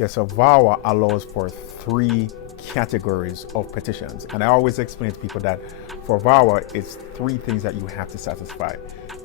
Yeah, so VAWA allows for 3 categories of petitions. And I always explain to people that for VAWA, it's 3 things that you have to satisfy.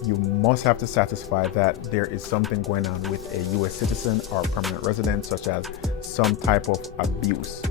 You must have to satisfy that there is something going on with a U.S. citizen or permanent resident, such as some type of abuse.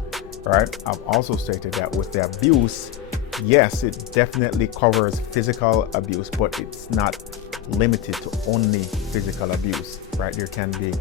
All right. I've also stated that with the abuse, yes, it definitely covers physical abuse, but it's not limited to only physical abuse, right? There can be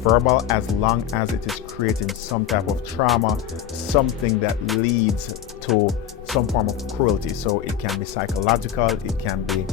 verbal, as long as it is creating some type of trauma, something that leads to some form of cruelty. So it can be psychological, it can be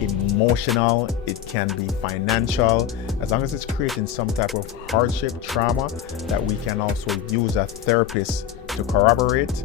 emotional, it can be financial, as long as it's creating some type of hardship, trauma, that we can also use a therapist to corroborate,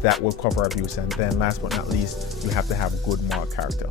that will cover abuse. And then last but not least, you have to have good moral character.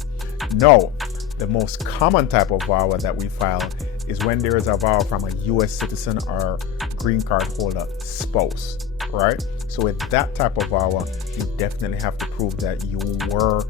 No, the most common type of VAWA that we file is when there is a VAWA from a U.S. citizen or green card holder spouse, right? So with that type of VAWA, you definitely have to prove that you were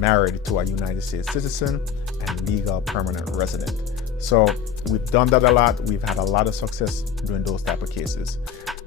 married to a United States citizen and legal permanent resident. So we've done that a lot. We've had a lot of success doing those type of cases,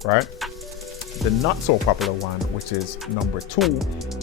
right? The not so popular one, which is number 2,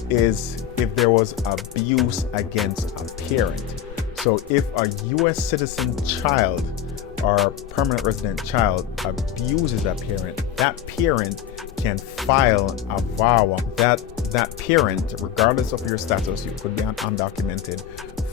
is if there was abuse against a parent. So if a U.S. citizen child or permanent resident child abuses a parent, that parent can file a VAWA. That parent, regardless of your status, you could be undocumented,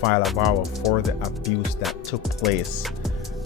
file a VAWA for the abuse that took place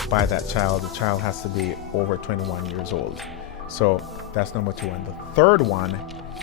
by that child. The child has to be over 21 years old. So that's number 2. And the third one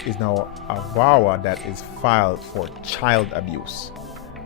is now a VAWA that is filed for child abuse,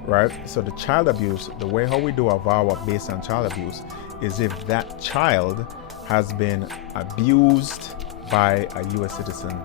right? So the child abuse, the way how we do a VAWA based on child abuse is if that child has been abused by a U.S. citizen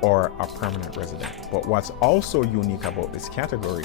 or a permanent resident. But what's also unique about this category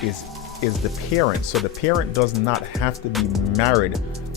is the parent. So the parent does not have to be married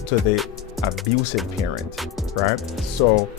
to the abusive parent, right? So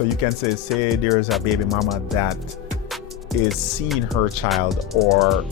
you can say there is a baby mama that is seeing her child or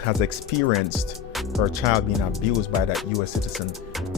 has experienced her child being abused by that U.S. citizen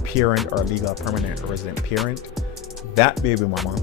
parent or legal permanent resident parent. That baby mama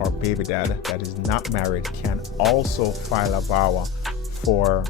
or baby dad that is not married can also file a VAWA for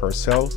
herself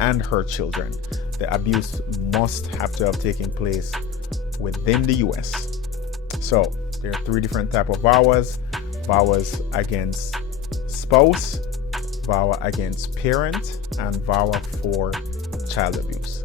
and her children. The abuse must have to have taken place within the U.S. So there are 3 different types of VAWAs. VAWAs against spouse, VAWA against parent, and VAWA for child abuse.